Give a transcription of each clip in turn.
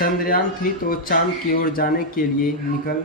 चंद्रयान-3 तो चांद की ओर जाने के लिए निकल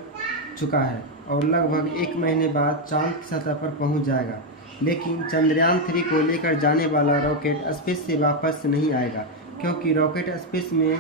चुका है और लगभग 1 महीने बाद चांद की सतह पर पहुंच जाएगा। लेकिन चंद्रयान-3 को लेकर जाने वाला रॉकेट स्पेस से वापस नहीं आएगा, क्योंकि रॉकेट स्पेस में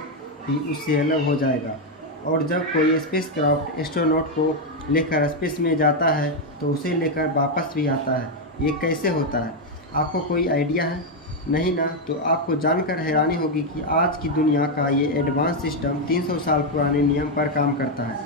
ही उससे अलग हो जाएगा। और जब कोई स्पेसक्राफ्ट एस्ट्रोनॉट को लेकर स्पेस में जाता है तो उसे लेकर वापस भी आता है। ये कैसे होता है, आपको कोई आइडिया है? नहीं ना? तो आपको जानकर हैरानी होगी कि आज की दुनिया का ये एडवांस सिस्टम 300 साल पुराने नियम पर काम करता है।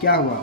क्या हुआ,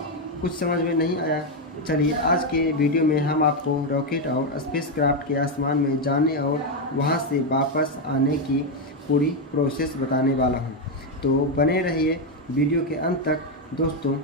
कुछ समझ में नहीं आया? चलिए आज के वीडियो में हम आपको रॉकेट और स्पेसक्राफ्ट के आसमान में जाने और वहां से वापस आने की पूरी प्रोसेस बताने वाला हूं। तो बने रहिए वीडियो के अंत तक। दोस्तों,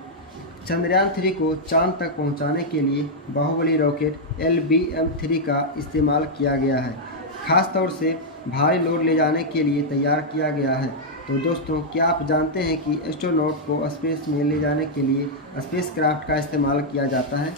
चंद्रयान-3 को चांद तक पहुंचाने के लिए बाहुबली रॉकेट LBM-3 का इस्तेमाल किया गया है। खास तौर से भारी लोड ले जाने के लिए तैयार किया गया है। तो दोस्तों, क्या आप जानते हैं कि एस्ट्रोनॉट को स्पेस में ले जाने के लिए स्पेसक्राफ्ट का इस्तेमाल किया जाता है?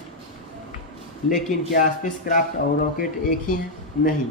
लेकिन क्या स्पेसक्राफ्ट और रॉकेट एक ही हैं? नहीं,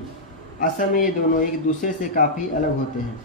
असल में ये दोनों एक दूसरे से काफ़ी अलग होते हैं।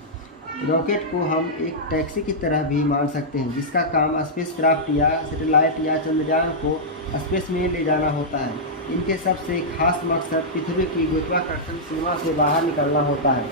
रॉकेट को हम एक टैक्सी की तरह भी मान सकते हैं, जिसका काम स्पेसक्राफ्ट या सैटेलाइट या चंद्रयान को स्पेस में ले जाना होता है। इनके सबसे खास मकसद पृथ्वी की गुरुत्वाकर्षण सीमा से बाहर निकलना होता है।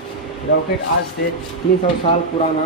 रॉकेट आज से 300 साल पुराना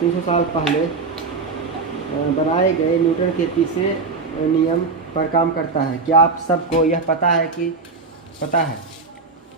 300 साल पहले बनाए गए न्यूटन के तीसरे नियम पर काम करता है। क्या आप सबको यह पता है?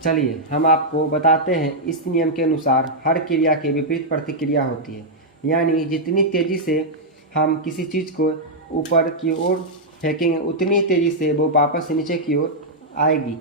चलिए हम आपको बताते हैं। इस नियम के अनुसार हर क्रिया के विपरीत प्रतिक्रिया होती है, यानी जितनी तेज़ी से हम किसी चीज़ को ऊपर की ओर फेंकेंगे उतनी तेज़ी से वो वापस नीचे की ओर आएगी।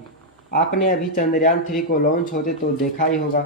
आपने अभी चंद्रयान-3 को लॉन्च होते तो देखा ही होगा।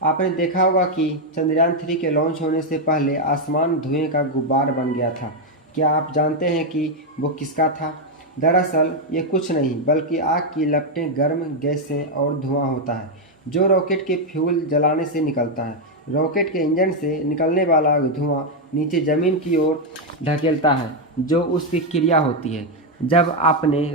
आपने देखा होगा कि चंद्रयान-3 के लॉन्च होने से पहले आसमान धुएं का गुब्बार बन गया था। क्या आप जानते हैं कि वो किसका था? दरअसल ये कुछ नहीं बल्कि आग की लपटें, गर्म गैसें और धुआं होता है, जो रॉकेट के फ्यूल जलाने से निकलता है। रॉकेट के इंजन से निकलने वाला धुआं नीचे ज़मीन की ओर ढकेलता है, जो उसकी क्रिया होती है। जब आपने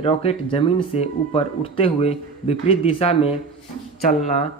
रॉकेट ज़मीन से ऊपर उठते हुए विपरीत दिशा में चलना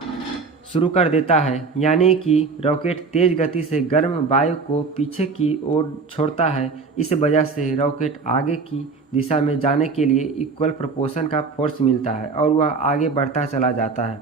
शुरू कर देता है, यानी कि रॉकेट तेज़ गति से गर्म वायु को पीछे की ओर छोड़ता है। इस वजह से रॉकेट आगे की दिशा में जाने के लिए इक्वल प्रोपोर्शन का फोर्स मिलता है और वह आगे बढ़ता चला जाता है।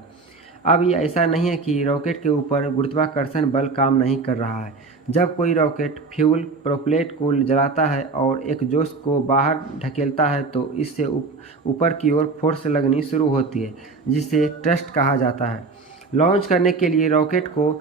अब ये ऐसा नहीं है कि रॉकेट के ऊपर गुरुत्वाकर्षण बल काम नहीं कर रहा है। जब कोई रॉकेट फ्यूल प्रोपेलेंट को जलाता है और एग्जॉस्ट को बाहर ढकेलता है तो इससे ऊपर की ओर फोर्स लगनी शुरू होती है, जिसे थ्रस्ट कहा जाता है। लॉन्च करने के लिए रॉकेट को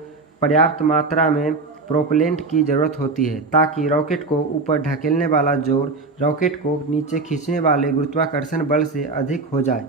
पर्याप्त मात्रा में प्रोपेलेंट की ज़रूरत होती है, ताकि रॉकेट को ऊपर ढकेलने वाला जोर रॉकेट को नीचे खींचने वाले गुरुत्वाकर्षण बल से अधिक हो जाए।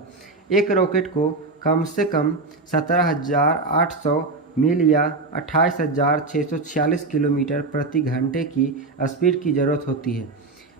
एक रॉकेट को कम से कम 17,800 मील या 28,646 किलोमीटर प्रति घंटे की स्पीड की ज़रूरत होती है।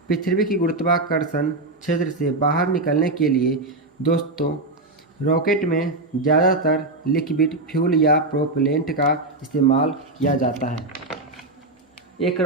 पृथ्वी की गुरुत्वाकर्षण क्षेत्र से बाहर निकलने के लिए दोस्तों, रॉकेट में ज़्यादातर लिक्विड फ्यूल या प्रोपेलेंट का इस्तेमाल किया जाता है। एक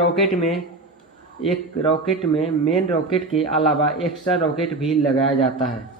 रॉकेट में मेन रॉकेट के अलावा एक्स्ट्रा रॉकेट भी लगाया जाता है।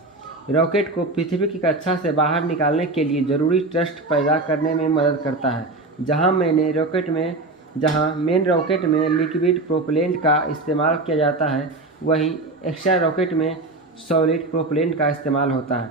रॉकेट को पृथ्वी की कक्षा से बाहर निकालने के लिए ज़रूरी थ्रस्ट पैदा करने में मदद करता है। जहां मेन रॉकेट में लिक्विड प्रोपेलेंट का इस्तेमाल किया जाता है, वहीं एक्स्ट्रा रॉकेट में सॉलिड प्रोपेलेंट का इस्तेमाल होता है।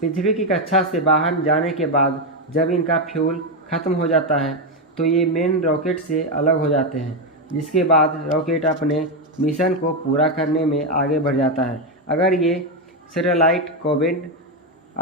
पृथ्वी की कक्षा से बाहर जाने के बाद जब इनका फ्यूल ख़त्म हो जाता है तो ये मेन रॉकेट से अलग हो जाते हैं, जिसके बाद रॉकेट अपने मिशन को पूरा करने में आगे बढ़ जाता है। अगर ये सैटेलाइट कोबेंट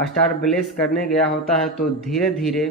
स्टारबेस करने गया होता है तो धीरे धीरे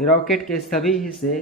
रॉकेट के सभी हिस्से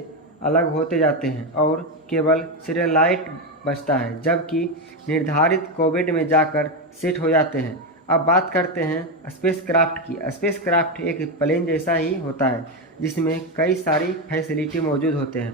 अलग होते जाते हैं और केवल सैटेलाइट बचता है, जबकि निर्धारित कोबेंट में जाकर सेट हो जाते हैं। अब बात करते हैं स्पेसक्राफ्ट की। स्पेसक्राफ्ट एक प्लेन जैसा ही होता है, जिसमें कई सारी फैसिलिटी मौजूद होते हैं।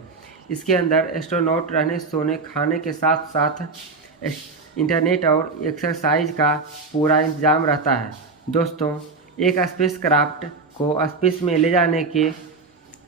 इसके अंदर एस्ट्रोनॉट रहने, सोने, खाने के साथ साथ इंटरनेट और एक्सरसाइज का पूरा इंतजाम रहता है। दोस्तों, एक स्पेसक्राफ्ट को स्पेस में ले जाने के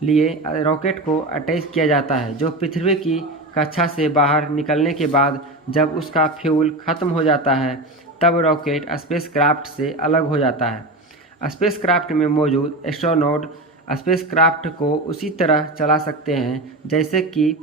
लिए रॉकेट को अटैच किया जाता है, जो पृथ्वी की कक्षा से बाहर निकलने के बाद जब उसका फ्यूल खत्म हो जाता है तब रॉकेट स्पेसक्राफ्ट से अलग हो जाता है। स्पेसक्राफ्ट में मौजूद एस्ट्रोनॉट स्पेसक्राफ्ट को उसी तरह चला सकते हैं जैसे कि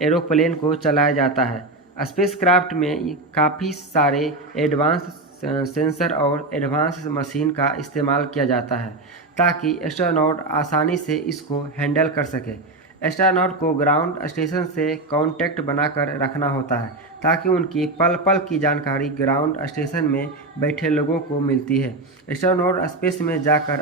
एरोप्लेन को चलाया जाता है। स्पेसक्राफ्ट में काफ़ी सारे एडवांस सेंसर और एडवांस मशीन का इस्तेमाल किया जाता है ताकि एस्ट्रोनॉट आसानी से इसको हैंडल कर सके। एस्ट्रोनॉट को ग्राउंड स्टेशन से कांटेक्ट बनाकर रखना होता है ताकि उनकी पल पल की जानकारी ग्राउंड स्टेशन में बैठे लोगों को मिलती है। एस्ट्रोनॉट स्पेस में जाकर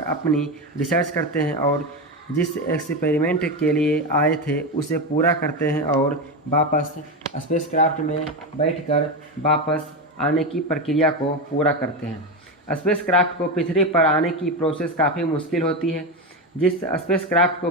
अपनी रिसर्च करते हैं और जिस एक्सपेरिमेंट के लिए आए थे उसे पूरा करते हैं और वापस स्पेसक्राफ्ट में बैठकर वापस आने की प्रक्रिया को पूरा करते हैं। स्पेसक्राफ्ट को पृथ्वी पर आने की प्रोसेस काफ़ी मुश्किल होती है। जिस स्पेसक्राफ्ट को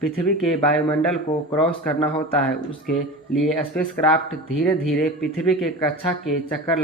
पृथ्वी के वायुमंडल को क्रॉस करना होता है उसके लिए स्पेसक्राफ्ट धीरे धीरे पृथ्वी के कक्षा के चक्कर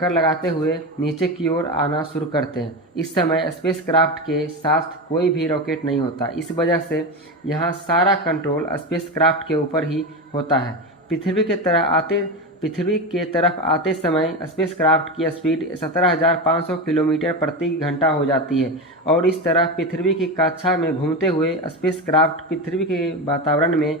लगाते हुए नीचे की ओर आना शुरू करते हैं। इस समय स्पेसक्राफ्ट के साथ कोई भी रॉकेट नहीं होता। इस वजह से यहाँ सारा कंट्रोल स्पेसक्राफ्ट के ऊपर ही होता है। पृथ्वी के तरफ आते समय स्पेसक्राफ्ट की स्पीड 17,500 किलोमीटर प्रति घंटा हो जाती है और इस तरह पृथ्वी की कक्षा में घूमते हुए स्पेसक्राफ्ट पृथ्वी के वातावरण में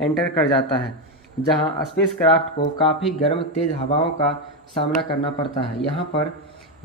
एंटर कर जाता है, जहां स्पेसक्राफ्ट को काफ़ी गर्म तेज हवाओं का सामना करना पड़ता है। यहाँ पर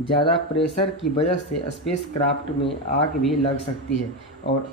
ज़्यादा प्रेशर की वजह से स्पेसक्राफ्ट में आग भी लग सकती है और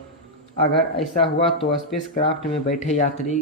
अगर ऐसा हुआ तो स्पेसक्राफ्ट में बैठे यात्री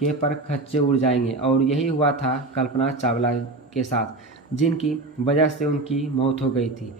के पर खच्चे उड़ जाएंगे और यही हुआ था कल्पना चावला के साथ, जिनकी वजह से उनकी मौत हो गई थी।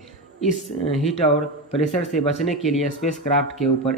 इस हीट और प्रेशर से बचने के लिए स्पेसक्राफ्ट के ऊपर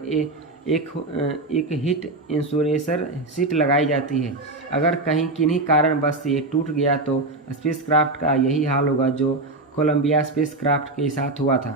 एक हीट इंसुलेशन शीट लगाई जाती है। अगर कहीं किन्हीं कारणवश ये टूट गया तो स्पेसक्राफ्ट का यही हाल होगा जो कोलंबिया स्पेसक्राफ्ट के साथ हुआ था।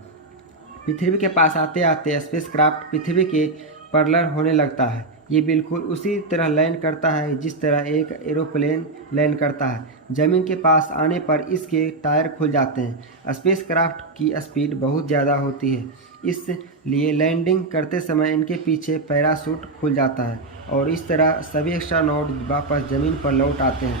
पृथ्वी के पास आते आते स्पेसक्राफ्ट पृथ्वी के पैरेलल होने लगता है। ये बिल्कुल उसी तरह लैंड करता है जिस तरह एक एरोप्लेन लैंड करता है। ज़मीन के पास आने पर इसके टायर खुल जाते हैं। स्पेसक्राफ्ट की स्पीड बहुत ज़्यादा होती है, इसलिए लैंडिंग करते समय इनके पीछे पैराशूट खुल जाता है और इस तरह सभी एस्ट्रोनॉट वापस ज़मीन पर लौट आते हैं।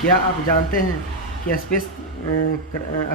क्या आप जानते हैं कि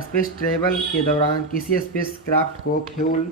स्पेस ट्रैवल के दौरान किसी स्पेसक्राफ्ट को फ्यूल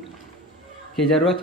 की ज़रूरत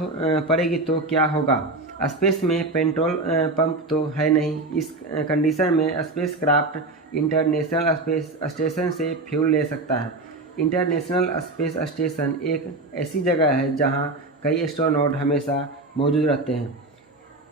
पड़ेगी तो क्या होगा? स्पेस में पेट्रोल पंप तो है नहीं। इस कंडीशन में स्पेसक्राफ्ट इंटरनेशनल स्पेस स्टेशन से फ्यूल ले सकता है। इंटरनेशनल स्पेस स्टेशन एक ऐसी जगह है जहां कई एस्ट्रोनॉट हमेशा मौजूद रहते हैं।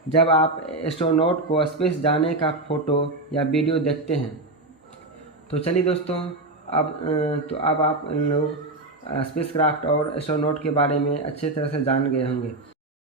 जब आप एस्ट्रोनॉट को स्पेस जाने का फ़ोटो या वीडियो देखते हैं तो चलिए दोस्तों, अब आप लोग स्पेसक्राफ्ट और एस्ट्रोनॉट के बारे में अच्छी तरह से जान गए होंगे।